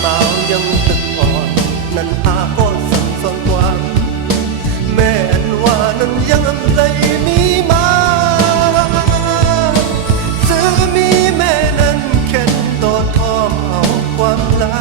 เปล่ายังตึกอ่อนนั้นอาก็สั่งสอนความแม่นว่านั้นยังเลยมีมาซื้อมีแม่นั้นเข็นโตทอมเอาความลา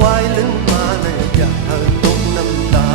วายลึงมาในอยากตกน้ำตา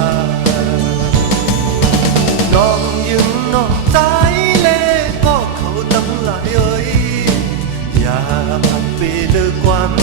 น้องยืนน้องใจเล่ก็เขาตั้งหลายเอ่ยอย่าปีเลือความ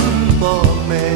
บ่แม่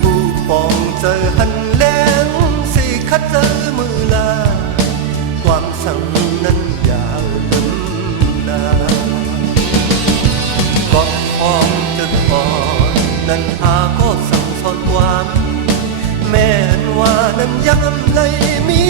ผู้ปองเจอหันแรงสิคัดเจอมือลาความสั่งนั้นอย่าลืมนาก็พองจึงอ่อนนั้นอาก็สั่งสอนความแม่นว่านั้นยังเลยมี